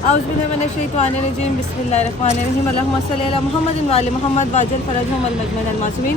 औज़ुबिल्लाहिमिनश्शैतानिर्रजीम बिस्मिल्लाहिर्रहमानिर्रहीम अल्लाहुम्मा सल्लि अला मुहम्मदिन व आलि मुहम्मद वाजल फरजहुम अल मजमन अल मासूमीन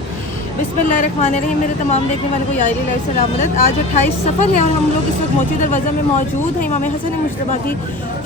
बिस्मिल्लाहिर्रहमानिर्रहीम। मेरे तमाम देखने वाले को यारी लाइफ सलामत। आज 28 सफ़र है और हम लोग इस वक्त मोची दरवाज़ा में मौजूद हैं। इमाम हसन मुज्तबा की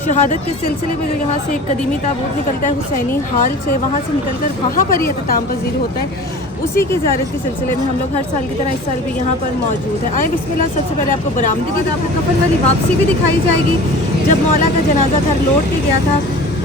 शहादत के सिलसिले में जो यहाँ से एक कदीमी ताबूत निकलता है हुसैनी हाल से, वहाँ से निकलकर वहाँ पर ही अख्ताम पजीर होता है। उसी की ज़ियारत के सिलसिले में हम लोग हर साल की तरह इस साल भी यहाँ पर मौजूद है। आए बिस्मिल्लाह। सबसे पहले आपको बरामदगी तो आपको कफन वाली वापसी भी दिखाई जाएगी। जब मौला का जनाजा घर लौट के गया था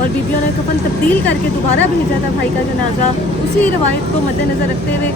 और बीबियों ने कफन तब्दील करके दोबारा भेजा था भाई का जनाजा, उसी रवायत को मद्देनज़र रखते हुए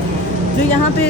जो यहाँ पे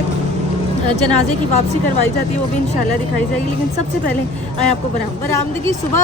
जनाजे की वापसी करवाई जाती है वो भी इंशाल्लाह दिखाई जाएगी। लेकिन सबसे पहले आए आपको बरामदगी सुबह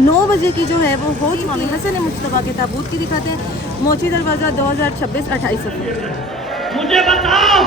9 बजे की जो है वो हो इमाम हसन मुज्तबा के ताबूत की दिखाते हैं। मोची दरवाज़ा 2026 28 सफ़र। मुझे बताओ,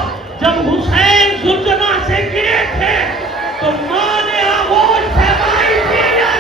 जब हुसैन जुर्जना से गिरे थे तो मां ने आगोश फरमाई थी या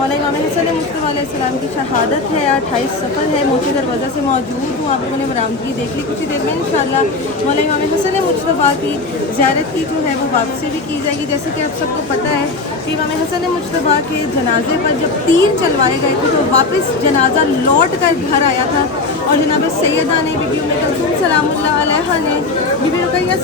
मौला इमाम हसन मुस्तफ़ा अलैहिस्सलाम की शहादत है। 28 सफ़र है, मोची दरवाज़ा से मौजूद हूँ। आप लोगों ने बरामदगी देख ली। कुछ ही देर में इंशाअल्लाह मौला इमाम हसन मुस्तफ़ा की ज़ियारत की जो है वो वापसी भी की जाएगी। जैसे कि आप सबको पता है कि इमाम हसन मुस्तफ़ा के जनाजे पर जब तीर चलवाए गए थे तो वापस जनाजा लौट कर घर आया था और जनाब सैयदा ने बीबी उम्मे कुलसूम सलामुल्लाह अलैहा ने बीबी रुकैया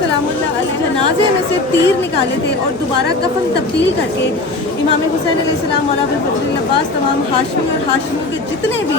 सलामुल्लाह अलैहा जनाजे में से तीर निकाले थे और दोबारा कफन तब्दील करके इमाम हुसैन अलैहिस्सलाम मौला अबुल अब्बास तमाम हाशमी और हाशमी के जितने भी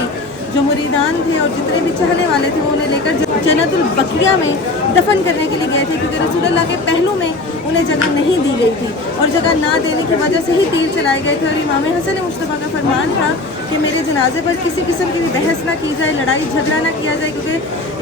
जो मुरीदान थे और जितने भी चाहने वाले थे वो उन्हें लेकर जन्नतुल बकिया में दफन करने के लिए गए थे, क्योंकि रसूलुल्लाह के पहलू में उन्हें जगह नहीं दी गई थी और जगह ना देने की वजह से ही तीर चलाए गए थे। और इमाम हसन मुस्तफ़ा का फरमान था कि मेरे जनाजे पर किसी किस्म की भी बहस ना की जाए, लड़ाई झगड़ा ना किया जाए, क्योंकि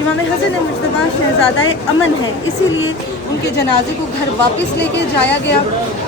इमाम हसन मुस्तफ़ा शहज़ादा अमन है, इसीलिए उनके जनाजे को घर वापस लेके जाया गया।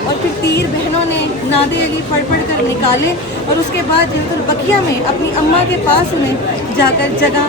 और फिर तीर बहनों ने नादे अली पढ़ पढ़ कर निकाले और उसके बाद जन्नतुल बकिया में अपनी अम्मा के पास उन्हें जाकर जगह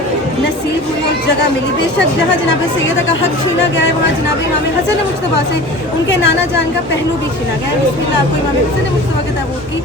नसीब हुई और जगह मिली। बेशक जहाँ जनाब सैयदा का हक छीना गया है वहाँ जनाब इमाम हसन मुस्तफ़ा से उनके नाना जान का पहलू भी छीना गया है। बिस्मिल्लाह आपको इमाम हसन मुस्तफ़ा के ताबूत की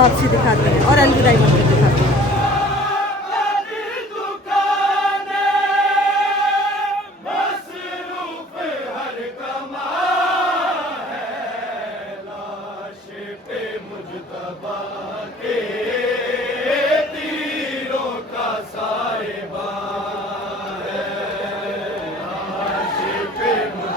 वापसी दिखाते हैं और अलविदाई मंजर दिखाते हैं।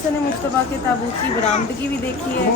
हसन मुश्तबा के ताबूत की बरामदगी भी देखी है,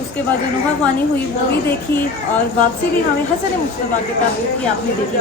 उसके बाद जो नुहा ख़वानी हुई वो भी देखी, और वापसी भी इमाम हसन मुश्तबा के ताबूत की आपने देखी।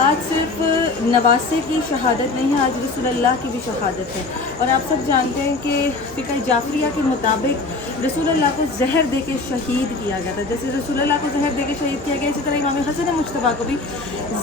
आज सिर्फ नवासे की शहादत नहीं है, आज रसूलुल्लाह की भी शहादत है। और आप सब जानते हैं कि फ़िक़्ह जाफ़रिया के मुताबिक रसूलुल्लाह को जहर दे के शहीद किया गया था। जैसे रसूलुल्लाह को जहर दे के शहीद किया गया, इसी तरह इमाम हसन मुश्तबा को भी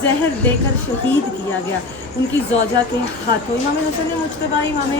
जहर देकर शहीद किया गया उनकी ज़ौजा के हाथों। इमाम हसन मुश्तबा इमाम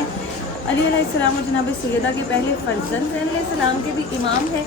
अली अलैहिस्सलाम और जनाब सैयदा के पहले फ़र्जंद हैं, अलैहिस्सलाम के भी इमाम हैं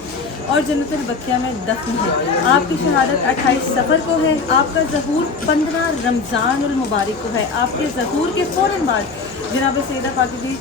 और जन्नतुल बक़िया में दफ़न है। आपकी शहादत 28 सफ़र को है, आपका ज़हूर 15 रमज़ानुल मुबारक को है। आपके ज़हूर के फ़ौरन बाद जनाब सैयदा फातिमा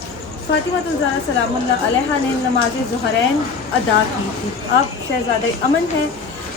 फ़ातिमातुज़ ज़हरा सलामुल्लाह अलैहा ने नमाज ज़ुहरैन अदा की थी। आप शहज़ादे अमन हैं,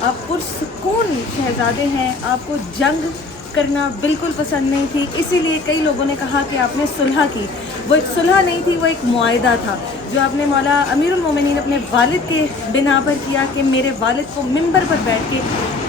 आप पुरसुकून शहज़ादे हैं, आपको जंग करना बिल्कुल पसंद नहीं थी, इसीलिए कई लोगों ने कहा कि आपने सुलह की। वो एक सुलह नहीं थी, वो एक मुआहदा था जो आपने मौला अमीरुल मोमिनीन अपने वालिद के बिना पर किया कि मेरे वालिद को मिंबर पर बैठ के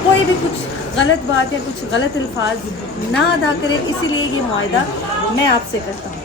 कोई भी कुछ गलत बात या कुछ गलत अल्फाज ना अदा करे, इसीलिए ये मुआहदा मैं आपसे करता हूँ।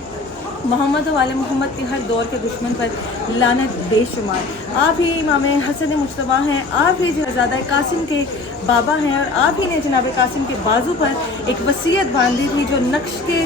मोहम्मद वाले मोहम्मद के हर दौर के दुश्मन पर लानत बेशुमार। आप ही इमाम हसन मुश्तबा हैं, आप ही शहज़ादा कासिम के बाबा हैं, और आप ही ने जनाब कासिम के बाजू पर एक वसीयत बांधी थी जो नक्श के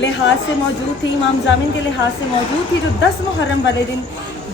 लिहाज से मौजूद थी, इमाम ज़ामिन के लिहाज से मौजूद थी, जो 10 मुहर्रम वाले दिन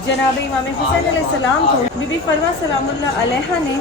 जनाब इमाम हुसैन अलैहिस्सलाम को बीबी फरवा सलामुल्लाह अलैहा ने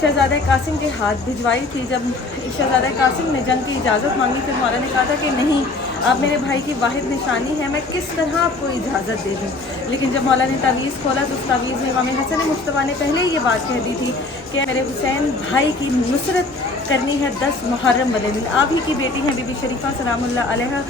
शहज़ादा कासिम के हाथ भिजवाई थी। जब शहज़ादा कासिम ने जंग की इजाज़त मांगी, फिर मौला ने कहा था कि नहीं, आप मेरे भाई की वाहिद निशानी है, मैं किस तरह आपको इजाज़त दे दूँ। लेकिन जब मौला ने तावीज़ खोला तो उस तावीज़ में इमाम हसन मुश्तबा ने पहले ही ये बात कह दी थी कि मेरे हुसैन भाई की नुसरत करनी है 10 मुहर्रम वाले दिन। आप ही की बेटी हैं बीबी शरीफा सलामुल्लाह अलैहा,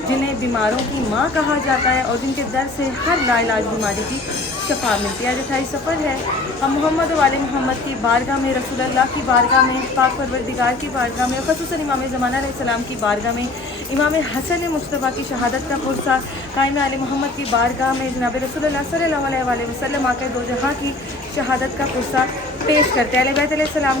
जिन्हें बीमारों की माँ कहा जाता है और जिनके दर से हर लाइलाज बीमारी की शफा मिलती है। आज 28 सफ़र है, हम मोहम्मद वाले मोहम्मद की बारगाह में, रसूलुल्लाह की बारगाह में, पाक परवरदिगार की बारगाह में, ख़ुसूसन इमाम ज़माना अलैहिस्सलाम की बारगाह में इमाम हसन मुश्तबा की शहादत का पुरसा, कायम आले मोहम्मद की बारगाह में जनाब रसूलुल्लाह सल्लल्लाहु अलैहि वसल्लम आके दो जहाँ की शहादत का पुरसा पेश करते हैं। अहले बैत अलैहिस्सलाम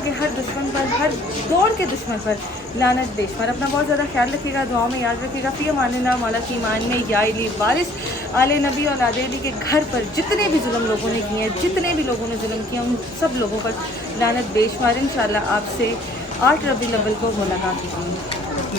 के हर दुश्मन पर, हर दौर के दुश्मन पर लानत बेशुमार। अपना बहुत ज़्यादा ख्याल रखिएगा, दुआओं में याद रखिएगा। फ़ी अमानिल्लाह। मौला की ईमान में या इली वारिस आले नबी और औलाद नबी के घर पर जितने भी जुल्म लोगों ने किए हैं, जितने भी लोगों ने जुल्म किया, उन सब लोगों पर लानत बेशुमार। इंशाअल्लाह आपसे 8 रबीउल अव्वल को मुलाकात होगी।